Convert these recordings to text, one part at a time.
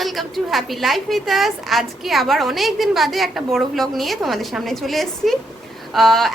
Welcome to happy life with us. আজকে আবার অনেক দিন বাদে একটা বড় ব্লগ নিয়ে তোমাদের সামনে চলে এসেছি।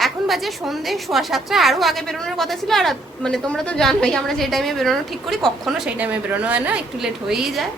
এখন বাজে সন্ধে 7:15, আরও আগে বেরোনোর কথা ছিল। আর মানে তোমরা তো জানোই আমরা যে টাইমে বেরোনো ঠিক করি কখনো সেই টাইমে বেরোনো হয় না, একটু লেট হয়েই যায়।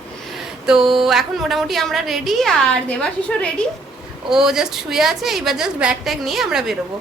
তো এখন মোটামুটি আমরা রেডি, আর দেবাশিসও রেডি। ও জাস্ট শুয়ে আছে, এইবার জাস্ট ব্যাগ ট্যাগ নিয়ে আমরা বেরোবো।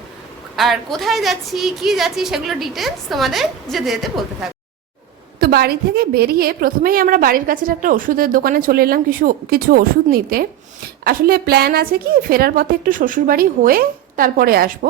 আর কোথায় যাচ্ছি কি যাচ্ছি সেগুলো ডিটেলস তোমাদের যেতে যেতে বলতে থাকবো। তো বাড়ি থেকে বেরিয়ে প্রথমেই আমরা বাড়ির কাছের একটা ওষুধের দোকানে চলে এলাম কিছু ওষুধ নিতে। আসলে প্ল্যান আছে কি ফেরার পথে একটু শ্বশুরবাড়ি হয়ে তারপরে আসবো।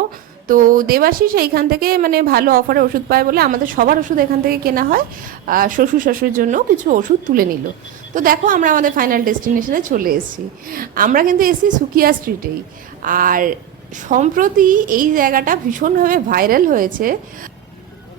তো দেবাশিস এইখান থেকে মানে ভালো অফারে ওষুধ পায় বলে আমাদের সবার ওষুধ এখান থেকে কেনা হয়। শ্বশুর শাশুড়ির জন্য কিছু ওষুধ তুলে নিল। তো দেখো আমরা আমাদের ফাইনাল ডেস্টিনেশনে চলে এসেছি। আমরা কিন্তু এসেছি সুকিয়া স্ট্রিটেই। আর সম্প্রতি এই জায়গাটা ভীষণভাবে ভাইরাল হয়েছে।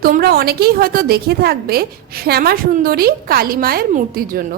তোমরা অনেকেই হয়তো দেখে থাকবে শ্যামা সুন্দরী কালী মায়ের মূর্তির জন্য।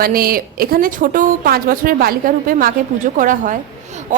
মানে এখানে ছোট 5 বছরের বালিকা রূপে মাকে পুজো করা হয়।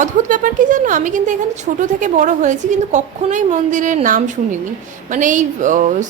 অদ্ভুত ব্যাপার কি জানো, আমি কিন্তু এখানে ছোট থেকে বড় হয়েছি কিন্তু কখনোই মন্দিরের নাম শুনিনি। মানে এই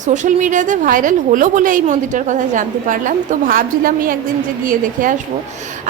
সোশ্যাল মিডিয়াতে ভাইরাল হলো বলে এই মন্দিরটার কথা জানতে পারলাম। তো ভাবছিলাম এই একদিন যে গিয়ে দেখে আসবো।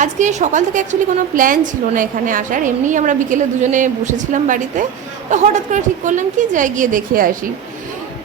আজকে সকাল থেকে অ্যাকচুয়ালি কোনো প্ল্যান ছিল না এখানে আসার, এমনিই আমরা বিকেলে দুজনে বসেছিলাম বাড়িতে। তো হঠাৎ করে ঠিক করলাম কি যাই গিয়ে দেখে আসি।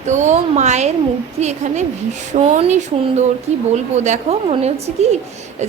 তো মায়ের মূর্তি এখানে ভীষণই সুন্দর, কি বলবো। দেখো মনে হচ্ছে কি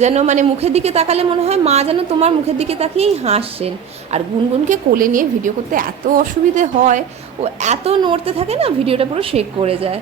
যেন মানে মুখের দিকে তাকালে মনে হয় মা যেন তোমার মুখের দিকে তাকিয়েই হাসছেন। আর গুনগুনকে কোলে নিয়ে ভিডিও করতে এত অসুবিধে হয়, ও এত নড়তে থাকে না ভিডিওটা পুরো শেক করে যায়।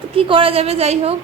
তো কী করা যাবে, যাই হোক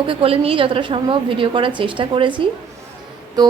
ওকে কোলে নিয়ে যতটা সম্ভব ভিডিও করার চেষ্টা করেছি। তো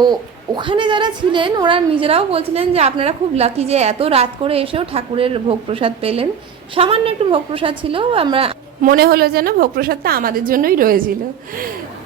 ওখানে যারা ছিলেন ওরা নিজেরাও বলছিলেন যে আপনারা খুব লাকি যে এত রাত করে এসেও ঠাকুরের ভোগ প্রসাদ পেলেন। সামান্য একটু ভোগ প্রসাদ ছিল, আমরা মনে হলো যেন ভোগ প্রসাদটা আমাদের জন্যই রয়েছিল।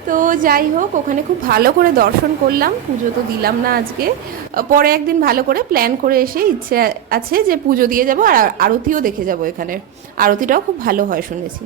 তো যাই হোক ওখানে খুব ভালো করে দর্শন করলাম, পুজো তো দিলাম না আজকে। পরে একদিন ভালো করে প্ল্যান করে এসে ইচ্ছে আছে যে পুজো দিয়ে যাব আর আরতিও দেখে যাব। এখানে আরতিটাও খুব ভালো হয় শুনেছি।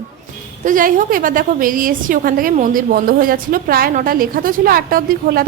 তো যাই হোক এবার দেখো বেরিয়ে এসেছি ওখান থেকে। মন্দির বন্ধ হয়ে যাচ্ছিলো প্রায় 9টা, লেখা তো ছিল 8টা অবধি খোলা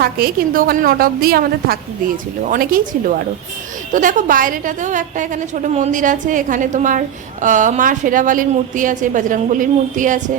থাকে, কিন্তু ওখানে 9টা অবধি আমাদের থাকতে দিয়েছিল, অনেকেই ছিল আরও। তো দেখো বাইরেটাতেও একটা এখানে ছোট মন্দির আছে। এখানে তোমার মা শেরাবালির মূর্তি আছে, বজরংবলির মূর্তি আছে।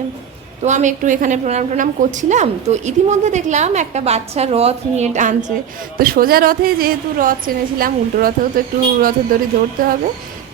তো আমি একটু এখানে প্রণাম করছিলাম। তো ইতিমধ্যে দেখলাম একটা বাচ্চা রথ নিয়ে টানছে। তো সোজা রথে যেহেতু রথ টেনেছিলাম, উল্টো রথেও তো একটু রথের দড়ি ধরতে হবে।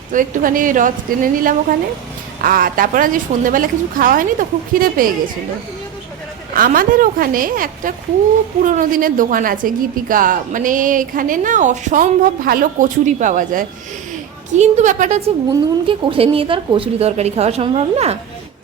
তো একটুখানি রথ টেনে নিলাম ওখানে। আর তারপর আজ সন্ধ্যেবেলা কিছু খাওয়া হয়নি, তো খুব খিদে পেয়ে গেছিলো। আমাদের ওখানে একটা খুব পুরোনো দিনের দোকান আছে গীতিকা, মানে এখানে না অসম্ভব ভালো কচুরি পাওয়া যায়। কিন্তু ব্যাপারটা হচ্ছে গুনগুনকে কোলে নিয়ে তো আর কচুরি তরকারি খাওয়া সম্ভব না।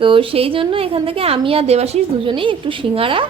তো সেই জন্য এখান থেকে আমি আর দেবাশিস দুজনেই একটু সিঙ্গারা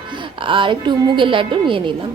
আর একটু মুগের লাড্ডু নিয়ে নিলাম।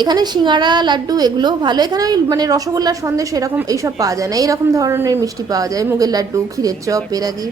এখানে সিঙ্গারা লাড্ডু এগুলো ভালো। এখানে ওই মানে রসগোল্লার সন্দেশ এরকম এইসব পাওয়া যায় না, এইরকম ধরনের মিষ্টি পাওয়া যায়, মুগের লাড্ডু, ক্ষীরের চপ, পেরাগি।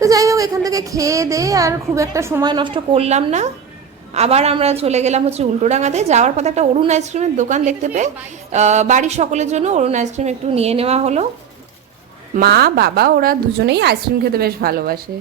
তো যাই হোক এখান থেকে খেয়ে দিয়ে আর খুব একটা সময় নষ্ট করলাম না। আবার আমরা চলে গেলাম হচ্ছে উল্টোডাঙাতে। যাওয়ার পথে একটা অরুণ আইসক্রিমের দোকান দেখতে পেয়ে বাড়ির সকলের জন্য অরুণ আইসক্রিম একটু নিয়ে নেওয়া হলো। মা বাবা ওরা দুজনেই আইসক্রিম খেতে বেশ ভালোবাসে।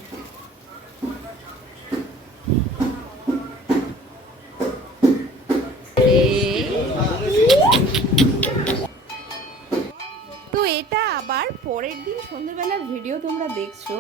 তো এটা আবার পরের দিন সন্ধ্যেবেলার ভিডিও তোমরা দেখছো।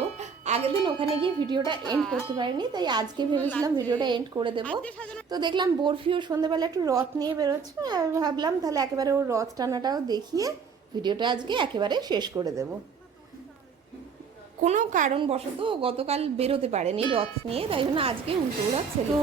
আগের দিন ওখানে গিয়ে ভিডিওটা এন্ড করতে পারিনি, তাই আজকে ভেবেছিলাম ভিডিওটা এন্ড করে দেবো। তো দেখলাম বরফিও সন্ধ্যেবেলা একটু রথ নিয়ে বেরোচ্ছে, আর ভাবলাম তাহলে একেবারে ওর রথ টানাটাও দেখিয়ে ভিডিওটা আজকে একেবারে শেষ করে দেবো। কোনো কারণবশত গতকাল বেরোতে পারেনি রথ নিয়ে, তাই জন্য আজকে উল্টো রথ। তো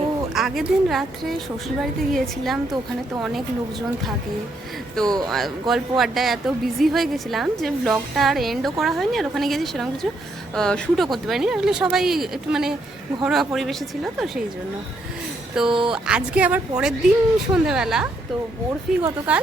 আগের দিন রাত্রে শ্বশুরবাড়িতে গিয়েছিলাম, তো ওখানে তো অনেক লোকজন থাকে। তো গল্প আড্ডায় এত বিজি হয়ে গেছিলাম যে ব্লগটা আর এন্ডও করা হয়নি, আর ওখানে গেছি সেরকম কিছু শ্যুটও করতে পারিনি। আসলে সবাই একটু মানে ঘরোয়া পরিবেশে ছিল, তো সেই জন্য। তো আজকে আবার পরের দিন সন্ধেবেলা তো বরফি গতকাল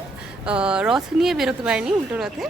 রথ নিয়ে বেরোতে পারেনি উল্টো রথে।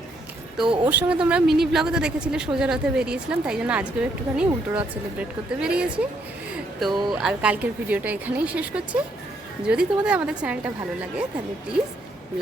তো ওর সঙ্গে তোমরা মিনি ব্লগে তো দেখেছিলে সোজা রথে বেরিয়েছিলাম, তাই জন্য আজকেও একটুখানি উল্টো রথ সেলিব্রেট করতে বেরিয়েছি। তো আর কালকের ভিডিওটা এখানেই শেষ করছি। যদি তোমাদের আমাদের চ্যানেলটা ভালো লাগে তাহলে প্লিজ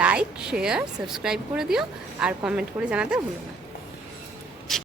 লাইক, শেয়ার, সাবস্ক্রাইব করে দিও, আর কমেন্ট করে জানাতে ভুলো না।